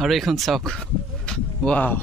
আৰু এইখন চাওক ওৱাও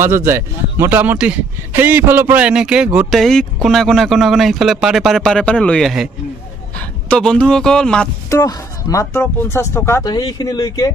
মাজত যায় মোটামুটি সেইফালৰ পৰা এনেকে গোটেই কোনা কোনা কোনা কোনা সেইফালে পাৰে পাৰে পাৰে পাৰে লৈ আহে তো বন্ধুসকল মাত্ৰ 50 টকা তো সেইখিনি লৈকে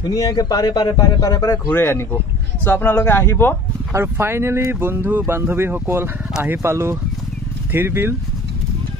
ধুনীয়াকে পাৰে পাৰে পাৰে পাৰে পাৰে ঘূৰাই আনিব সো আপোনালোকে আহিব আৰু ফাইনেলি বন্ধু বান্ধৱীসকল আহি পালো ধীৰবিল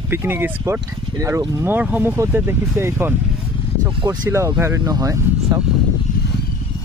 পিকনিক স্পট আৰু মোৰ সন্মুখতে দেখিছে এইখন চক্কৰশিলা অভয়াৰণ্য হয় চাওক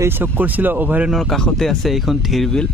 এই চক্কৰশিলা অভয়াৰণ্যৰ কাষতে আছে এইখন ধীৰবিল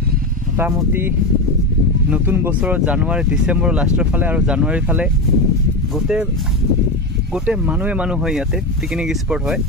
মোটামুটি নতুন বছৰৰ জানুৱাৰী ডিচেম্বৰ লাষ্টৰ ফালে আৰু জানুৱাৰীৰ ফালে গোটেই মানুহ হয় ইয়াতে পিকনিক স্পট হয়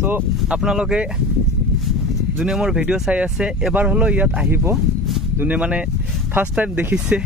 সো আপোনালোকে যোনে মোৰ ভিডিঅ' চাই আছে এবাৰ হ'লেও ইয়াত আহিব যোনে মানে ফাৰ্ষ্ট টাইম দেখিছে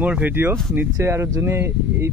মোৰ ভিডিঅ' নিশ্চয় আৰু যোনে এই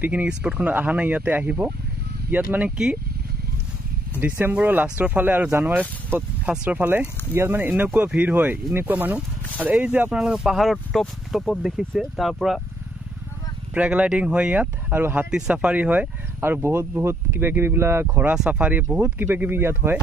পিকনিক স্পটখনত অহা নাই ইয়াতে আহিব ইয়াত মানে কি ডিচেম্বৰৰ লাষ্টৰ ফালে আৰু জানুৱাৰী ফাৰ্ষ্টৰ ফালে ইয়াত মানে এনেকুৱা ভিৰ হয় এনেকুৱা মানুহ আৰু এই যে আপোনালোকে পাহাৰৰ টপত দেখিছে তাৰ পৰা প্ৰেগলাইডিং হয় ইয়াত আৰু হাতী সাফাৰী হয় আৰু বহুত কিবা কিবিবিলাক ঘোঁৰা সাফাৰী বহুত কিবা কিবি ইয়াত হয়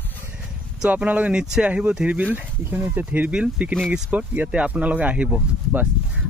তো আপোনালোকে নিশ্চয় আহিব ধীৰবিল এইখিনি হৈছে ধীৰবিল পিকনিক স্পট ইয়াতে আপোনালোকে আহিব বাস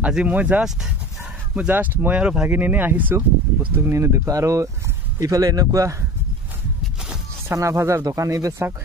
আজি মই জাষ্ট মই আৰু ভাগিনী আহিছোঁ বস্তুখিনি এনে দেখো আৰু ইফালে এনেকুৱা চানা ভাজাৰ দোকান এইবোৰ চাওক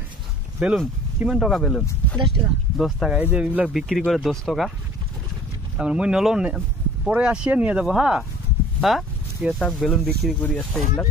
বেলুন কিমান টকা বেলুন 10 টাকা এই যে এইবিলাক বিক্ৰী কৰে 10 টকা তাৰমানে মই নলওঁ পরে আসিয়ে নিয়ে যাব হা ইয়ে চাওক বেলুন বিক্রি করে আছে এইবিলাক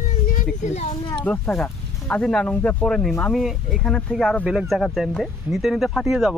10 টাকা আজি নানুং যে পরে নিম আমি এখানে থেকে আরো বেলেগ জায়গায় যাইম দে নিতে ফাটিয়ে যাব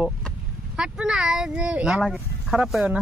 ফাটবে না লাগে খারাপ পায় না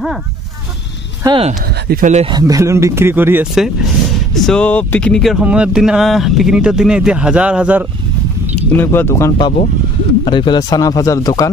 হ্যাঁ ইফালে বেলুন বিক্রি কৰি আছে সো পিকনিকেৰ সময়ৰ দিনা এতিয়া হাজাৰ এনেকুৱা দোকান পাব আৰু ইফালে চানা ভাজাৰ দোকান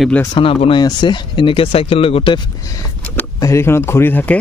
এইবিলাক চানা বনাই আছে এনেকে সাইকেল লৈ গোটে হেৰিখনত ঘূৰি থাকে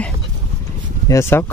এয়া চাওক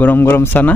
গৰম চানা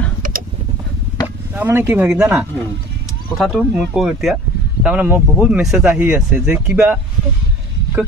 তাৰমানে কি ভাগি জানা কথাটো মই কওঁ এতিয়া তাৰমানে মোৰ বহুত মেছেজ আহি আছে যে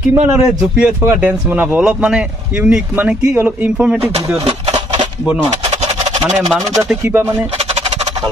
কিমান আৰু জুপিয়াই থকা ডেন্স বনাব অলপ মানে ইউনিক মানে কি অলপ ইনফৰমেটিভ ভিডিঅ' বনোৱা মানে মানুহ যাতে কিবা মানে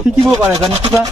শিকিব পাৰে কিবা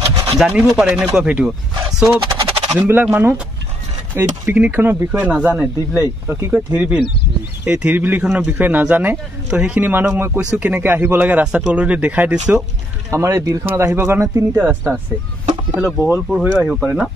জানিব পাৰে এনেকুৱা ভিডিঅ' সো যোনবিলাক মানুহ এই পিকনিকখনৰ বিষয়ে নাজানে দিবলাই তো কি কয় ধীৰবিল এই ধীৰবিলখনৰ বিষয়ে নাজানে তো সেইখিনি মানুহক মই কৈছোঁ কেনেকৈ আহিব লাগে ৰাস্তাটো অলৰেডি দেখাই দিছোঁ আমাৰ এই বিলখনত আহিবৰ কাৰণে 3টা ৰাস্তা আছে ইফালে বহলপুৰ হৈ আহিব পাৰে না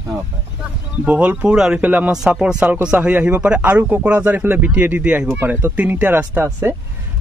বহলপুৰ আৰু ইফালে আমাৰ চাপৰ চালকচা হৈ আহিব পাৰে আৰু কোকৰাঝাৰ ইফালে বিটিএডি দি আহিব পাৰে তো 3টা ৰাস্তা আছে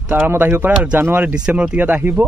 তো আৰামত আহিব পাৰে আৰু জানুৱাৰী ডিচেম্বৰত ইয়াত আহিব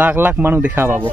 লাখ মানুহ দেখা পাব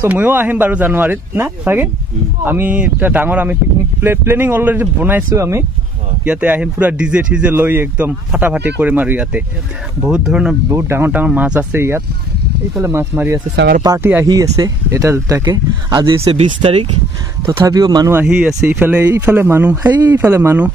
সো ময়ো আহিম বাৰু জানুৱাৰীত না ভাগে আমি এটা ডাঙৰ আমি পিকনিক প্লেনিং অলৰেডি বনাইছো আমি ইয়াতে আহিম পুৰা ডিজে ঠিজে লৈ একদম ফাটাফাটি কৰিম আৰু ইয়াতে বহুত ধৰণৰ বহুত ডাঙৰ মাছ আছে ইয়াত এইফালে মাছ মাৰি আছে সাগৰ পাৰ্টি আহি আছে এটা দুটাকে আজি আছে 20 তাৰিখ তথাপিও মানুহ আহি আছে এইফালে মানুহ সেইফালে মানুহ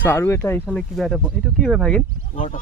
সো আৰু এটা এইফালে কিবা এটা এইটো কি হয় ভাগিন ৱাটাৰ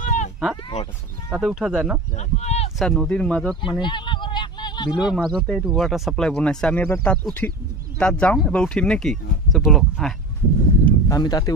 তাতে উঠা যায় ন স্যাৰ নদীৰ মাজত মানে বিলৰ মাজতে এইটো ৱাটাৰ সাপ্লাই বনাইছে আমি এবাৰ তাত যাওঁ এবাৰ উঠিম নেকি তো বলক আমি তাতে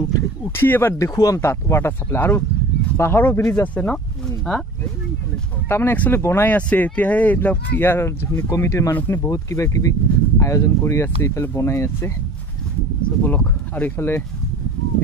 উঠি এবাৰ দেখুৱাম তাত ৱাটাৰ সাপ্লাই আৰু বাহৰৰ ব্ৰিজ আছে ন তাৰমানে একচুৱেলি বনাই আছে এতিয়াহে এইবিলাক ইয়াৰ যিখিনি কমিটিৰ মানুহখিনি বহুত কিবা কিবি আয়োজন কৰি আছে ইফালে বনাই আছে তো বলক আৰু ইফালে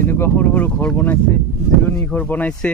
এনেকুৱা সৰু ঘৰ বনাইছে জিৰণি ঘৰ বনাইছে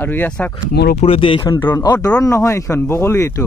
আৰু ইয়া চাক মোৰ ওপৰেদি এইখন ড্ৰোন নহয় এইখন বগলী এইটো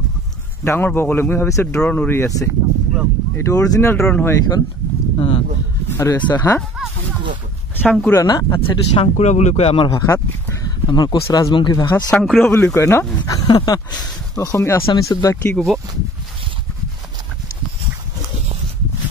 ডাঙৰ বগলী মই ভাবিছোঁ ড্ৰোন উৰি আছে এইটো অৰিজিনেল ড্ৰোন হয় এইখন আৰু এছা চাংকুৰা না আচ্ছা এইটো চাংকুৰা বুলি কয় আমাৰ ভাষাত আমাৰ কোচ ৰাজবংশী ভাষাত চাংকুৰা বুলি কয় ন অসমীয়া আছামিছত বা কি ক'ব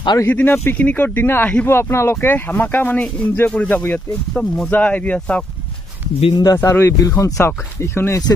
আৰু সিদিনা পিকনিকৰ দিনা আহিব আপোনালোকে হামাকা মানে এনজয় কৰি যাব ইয়াত একদম মজা এৰিয়া চাওক বিন্দাস আৰু এই বিলখন চাওক এইখনে হৈছে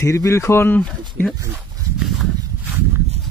ধীৰবিলখন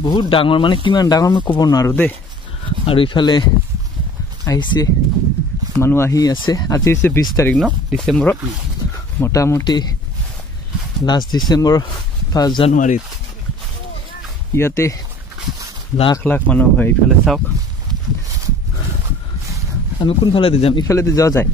বহুত ডাঙৰ মানে কিমান ডাঙৰ মই ক'ব নোৱাৰো দেই আৰু ইফালে আহিছে মানুহ আহি আছে আজি হৈছে 20 তাৰিখ ন ডিচেম্বৰত মোটামুটি লাষ্ট ডিচেম্বৰ 1 জানুৱাৰীত ইয়াতে লাখ মানুহ হয় ইফালে চাওক আমি কোনফালেদি যাম ইফালেদি যোৱা যায়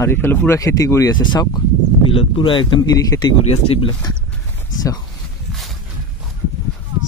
আৰু ইফালে পুৰা খেতি কৰি আছে চাওক বিলত পুৰা একদম ইৰি খেতি কৰি আছে এইবিলাক চাওক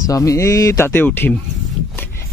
সো আমি এই তাতে উঠিম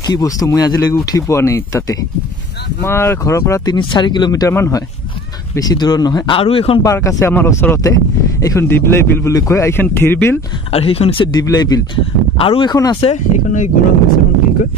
কি বস্তু মই আজিলৈকে উঠি পোৱা নাই তাতে আমাৰ ঘৰৰ পৰা 3-4 কিলোমিটাৰ মান হয় বেছি দূৰত নহয় আৰু এখন পাৰ্ক আছে আমাৰ ওচৰতে এইখন ডিবলাই বিল বুলি কয় এইখন থিৰ বিল আৰু সেইখন আছে ডিবলাই বিল আৰু এখন আছে এইখন এই গৰম এখন কি কয়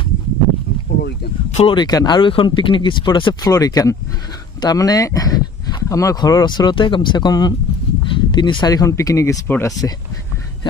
ফ্লৰিকান আৰু এখন পিকনিক স্পট আছে ফ্লৰিকান তাৰমানে আমাৰ ঘৰৰ ওচৰতে কমসে কম 3-4খন পিকনিক স্পট আছে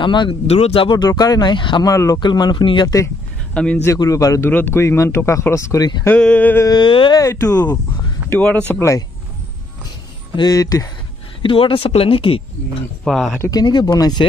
আমাক দূৰত যাব দৰকাৰে নাই আমাৰ লোকেল মানুহখিনি ইয়াতে আমি এনজয় কৰিব পাৰো দূৰত গৈ ইমান টকা খৰচ কৰি এইটো ৱাটাৰ সাপ্লাই এইটো ৱাটাৰ সাপ্লাই নেকি বাহ এইটো কেনেকৈ বনাইছে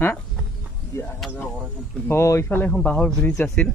হা ইফালে এখন বাঁহৰ ব্ৰিজ আছিল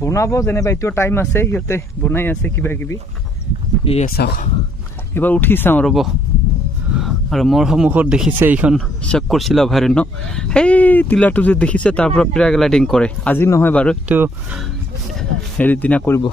বনাব যেনিবা এইটো টাইম আছে সিহঁতে বনাই আছে কিবা কিবি এয়া চাওক এবাৰ উঠি চাওঁ ৰ'ব আৰু মোৰ সন্মুখত দেখিছে এইখন চক্ৰশিলা অভয়াৰণ্য সেই টিলাটো যে দেখিছে তাৰ পৰা পেৰাগ্লাইডিং কৰে আজি নহয় বাৰু এইটো হেৰি দিনা কৰিব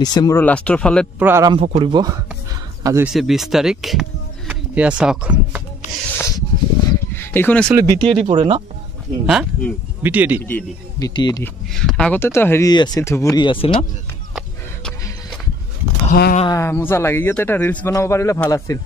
ডিচেম্বৰৰ লাষ্টৰ ফালে পৰা আৰম্ভ কৰিব আজি হৈছে 20 তাৰিখ এয়া চাওক এইখন একচুৱেলি বিটিএডি পৰে ন হা বিটিএডি আগতে তো হেৰি আছিল ধুবুৰী আছিল ন হা মজা লাগে ইয়াতে এটা ৰিলছ বনাব পাৰিলে ভাল আছিল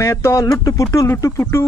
मैं तो लुटु पुटु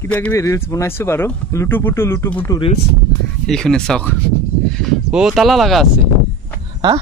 किबा किबि रील्स बनाइছো बारो लुटु पुटु रील्स এইখানে চাওক ও তালা লাগা আছে হ্যাঁ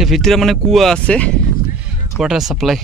এই ভিতরে মানে কুয়া আছে ওয়াটার সাপ্লাই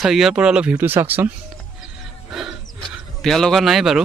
সা ইয়াৰ পৰা অলপ ভিউটো চাওকচোন বেয়া লগা নাই বাৰু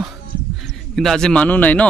কিন্তু আজি মানুহ নাই ন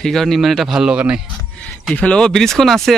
সেইকাৰণে ইমান এটা ভাল লগা নাই এইফালে ও ব্ৰিজখন আছে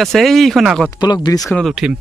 এইখন আগত বলক ব্ৰিজখনত উঠিম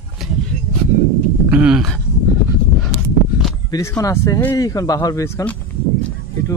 ব্ৰিজখন আছে সেইখন বাঁহৰ ব্ৰিজখন এইটো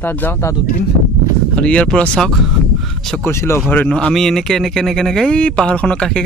তাত যাওঁ তাত উঠিম আৰু ইয়াৰ পৰা চাওক চক্ৰশিলা অভয়াৰণ্য আমি এনেকে এই পাহাৰখনৰ কাষে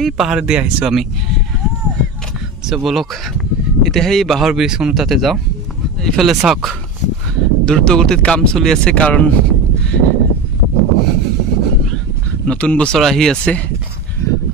এই পাহাৰ দি আহিছোঁ আমি বলক এতিয়া সেই বাঁহৰ ব্ৰিজখন তাতে যাওঁ এইফালে চাওক দ্ৰুতগতিত কাম চলি আছে কাৰণ নতুন বছৰ আহি আছে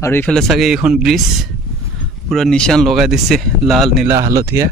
আৰু এইফালে চাগে এইখন ব্ৰিজ পুৰা নিশান লগাই দিছে লাল নীলা হালধীয়া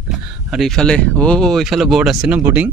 আৰু ইফালে বোৰ্ড আছে না বোৰ্ডিং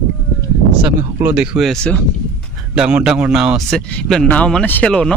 আমি সকলো দেখুৱাই আছো ডাঙৰ নাও আছে এইফালে নাও মানে শেলো ন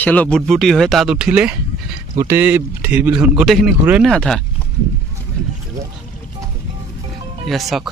শেলো বুটবুটি হয় তাত উঠিলে গোটেই ঢিৰবিলখন গোটেইখিনি ঘূৰে না আধা ইয়া চাওক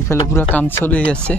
ইফালে পুৰা কাম চলি আছে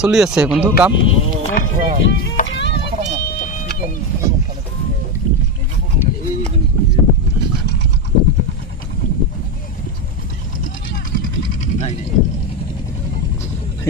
চলি আছে বন্ধু কাম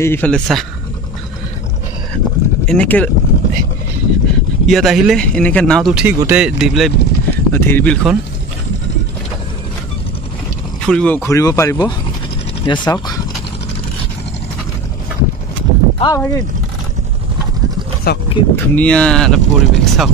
এইফালে চা এনেকে ইয়াত আহিলে এনেকে নাওত উঠি গোটেই ডিবলাই ঢিৰবিলখন ঘূৰিব পাৰিব ইয়া চাওক চাওক কি ধুনীয়া এটা পৰিৱেশ চাওক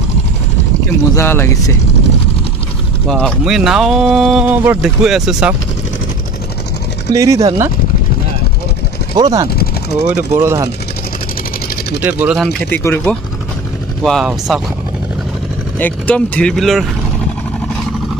কি মজা লাগিছে মই নাও বৰ দেখুৱাই আছো চাওক এৰি ধান না বড়ো ধান এইটো বড়ো ধান গোটেই বড়ো ধান খেতি কৰিব ৱাও চাওক একদম ঢিৰবিলৰ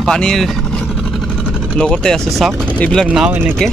পানীৰ লগতে আছে চাওক এইবিলাক নাও এনেকে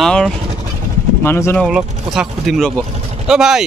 নাওৰ মানুহজনক অলপ কথা সুধিম ৰ'ব অ ভাই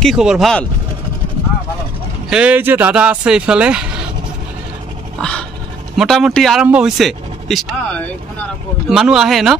কি খবৰ ভাল এই যে দাদা আছে এইফালে মোটামুটি আৰম্ভ হৈছে মানুহ আহে ন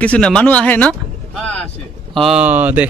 কিছু নাই মানুহ আহে ন দে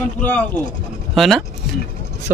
হয় না চ'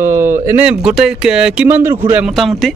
এনে গোটেই কিমান দূৰ ঘূৰাই মোটামুটি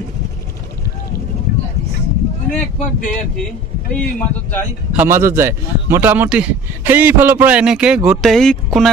মাজত যায় মোটামুটি সেইফালৰ পৰা এনেকে গোটেই কোনা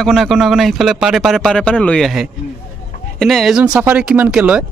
সেইফালে পাৰে লৈ আহে এনে এজন চাফাৰী কিমানকে লয়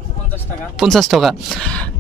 50 টকা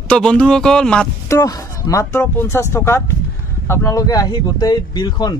তো বন্ধুসকল মাত্ৰ 50 টকাত আপোনালোকে আহি গোটেই বিলখন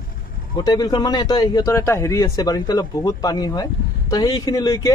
মানে এটা সিহঁতৰ এটা হেৰি আছে বাৰু সিফালে বহুত পানী হয় তো সেইখিনিলৈকে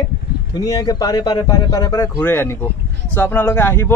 ধুনীয়াকে পাৰে ঘূৰাই আনিব চ' আপোনালোকে আহিব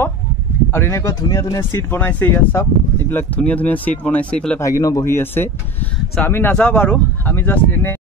আৰু এনেকুৱা ধুনীয়া সিট বনাইছে ইয়াত চাওক এইবিলাক ধুনীয়া সিট বনাইছে এইফালে ভাগিনো বহি আছে চ' আমি নাযাওঁ বাৰু আমি জাষ্ট এনে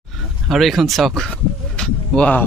আৰু এইখন চাওক ৱাও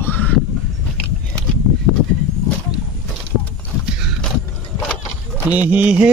यही है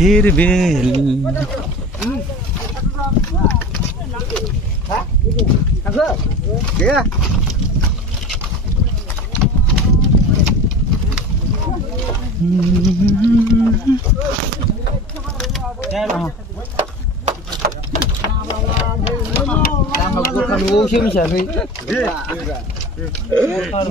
धीर बेल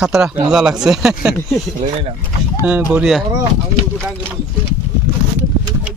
खतरा मजा लगছে বঢ়িয়া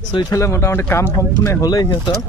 সো ইফালে মোটামুটি কাম সম্পূৰ্ণ হলেই সিহঁতৰ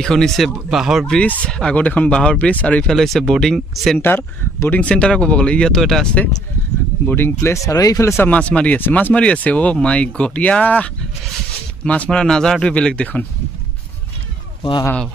ইখন হৈছে বাহৰ ব্ৰিজ আগত এখন বাহৰ ব্ৰিজ আৰু ইফালে হৈছে বোৰ্ডিং চেণ্টাৰ ক'ব গ'লে ইয়াতো এটা আছে বোৰ্ডিং প্লেচ আৰু এইফালে চা মাছ মাৰি আছে অ মাই গড ইয়া মাছ মাৰা নাজাৰাটো বেলেগ দেখোন ৱাও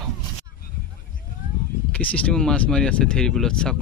কি সিস্টেম মাছ মাৰি আছে ধেৰিবুলত চাওক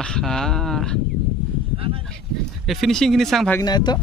আহা এই ফিনিশিং খিনি চাং ভাগি নাই তো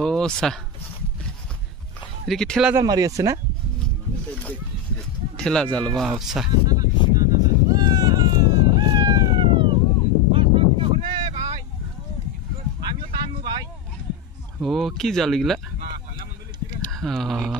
ও সা এৰি কি ঠেলা জাল মাৰি আছে না ঠেলা জাল ৱাও সা ও কি জাল গিলা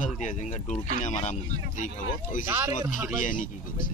ভাল দিয়া যেঙ্গা ডুরকিনা মারাম এই ভাবত ওই সিস্টেমত খিরিয়া নি কি করছে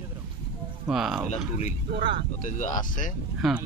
ওয়াও এলা তুলিল ওতে যে আছে হ্যাঁ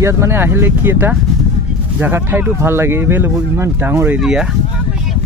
ইয়াত মানে আহিলে কি এটা জায়গা ঠাইটো ভাল লাগে এভেলেবল ইমান ডাঙৰ এৰিয়া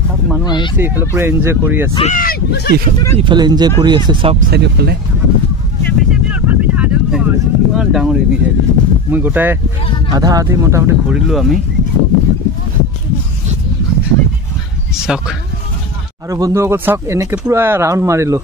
সব মানুহ আহিছে ইফালে পুৰা এনজয় কৰি আছে ইফালে এনজয় কৰি আছে সব সাইড ইফালে ইমান ডাঙৰ এৰিয়া মই গোটাই আধা আধি মোটামুটি ঘূৰিলো আমি চাওক আৰু বন্ধুসকল চাওক এনেকে পুৰা ৰাউণ্ড মাৰিলো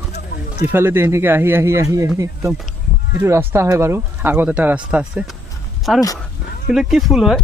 ইফালেদি এনেকে আহি একদম এইটো ৰাস্তা হয় বাৰু আগত এটা ৰাস্তা আছে আৰু এগুলো কি ফুল হয়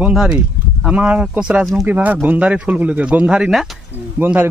গন্ধাৰী আমাৰ কোচ ৰাজমুখী ভাষা গন্ধাৰী ফুল বুলি কয় গন্ধাৰী না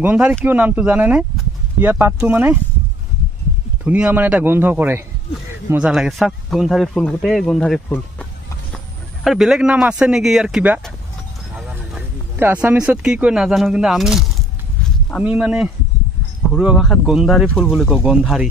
গন্ধাৰী কিয় নামটো জানে নে ইয়াৰ পাতটো মানে ধুনীয়া মানে এটা গন্ধ কৰে মজা লাগে চাওক গন্ধাৰী ফুল গোটেই গন্ধাৰী ফুল আৰু বেলেগ নাম আছে নেকি ইয়াৰ কিবা আসামিছত কি কয় নাজানো কিন্তু আমি মানে ঘৰুৱা ভাষাত গন্ধাৰী ফুল বুলি কওঁ গন্ধাৰী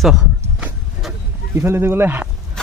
চ ইফালে দি গ'লে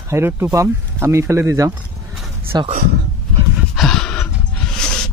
হাইৰোডটো পাম আমি ইফালে দি যাওঁ চাওক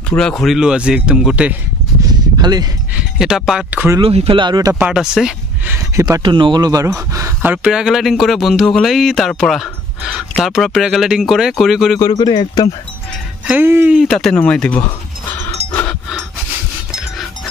পুৰা ঘূৰিলোঁ আজি একদম গোটেই খালি এটা পাৰ্ট ঘূৰিলোঁ সিফালে আৰু এটা পাৰ্ট আছে সেই পাৰ্টটো নগ'লোঁ বাৰু আৰু পেৰাগ্লাইডিং কৰে বন্ধুসকলে এই তাৰ পৰা পেৰাগ্লাইডিং কৰে কৰি একদম এই তাতে নমাই দিব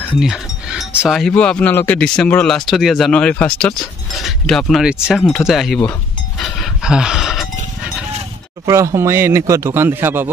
ধুনীয়া চ' আহিব আপোনালোকে ডিচেম্বৰৰ লাষ্টত দিয়া জানুৱাৰী ফাৰ্ষ্টত এইটো আপোনাৰ ইচ্ছা মুঠতে আহিব পৰা সময়ে এনেকুৱা দোকান দেখা পাব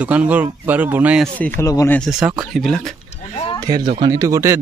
দোকানবোৰ বাৰু বনাই আছে ইফালেও বনাই আছে চাওক এইবিলাক ধেৰ দোকান এইটো গোটেই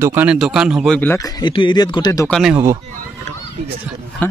দোকান হ'ব এইবিলাক এইটো এৰিয়াত গোটেই দোকানেই হ'ব হা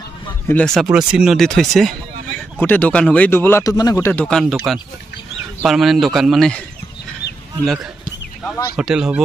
এইবিলাক চা পুৰা চিহ্ন দি থৈছে গোটেই দোকান হ'ব এই দুবলাটোত মানে গোটেই দোকান পাৰ্মানেণ্ট দোকান মানে এইবিলাক হোটেল হ'ব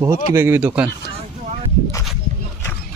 বহুত কিবা কিবি দোকান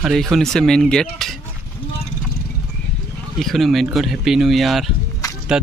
আৰু এইখন হৈছে মেইন গেট এইখনো main gate happy new year the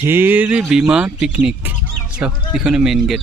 ধীৰ বীমা পিকনিক চাওক এইখনো মেইন গেট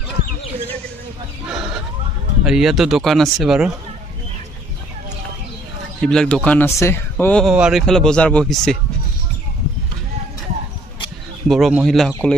আৰু ইয়াতো দোকান আছে বাৰু এইবিলাক দোকান আছে আৰু এইফালে বজাৰ বহিছে বড়ো মহিলাসকলে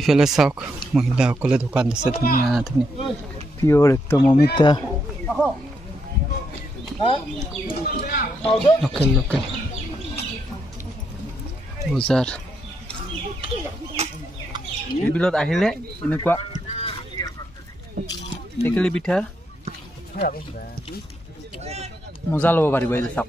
ইফালে চাওক মহিলাসকলে দোকান দিছে ধুনীয়া পিয়ৰ একদম অমিতা লোকেল বজাৰ এইবিলত আহিলে এনেকুৱা টেকেলি পিঠাৰ মজা ল'ব পাৰিব এই যে চাওক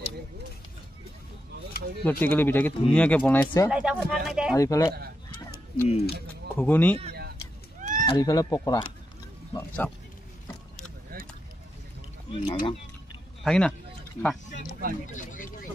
টেকেলি পিঠাকে ধুনীয়াকৈ বনাইছে আৰু ইফালে ঘুগুনি আৰু ইফালে পকৰা চাওক ভাগিনা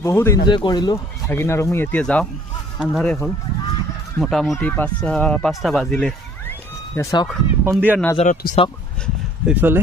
বহুত এনজয় কৰিলোঁ ভাগিনা আৰু মই এতিয়া যাওঁ আন্ধাৰে হ'ল মোটামুটি 5টা বাজিলে চাওক সন্ধিয়াৰ নাজাৰাটো চাওক এইফালে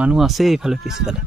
মানুহ আছে এইফালে পিছফালে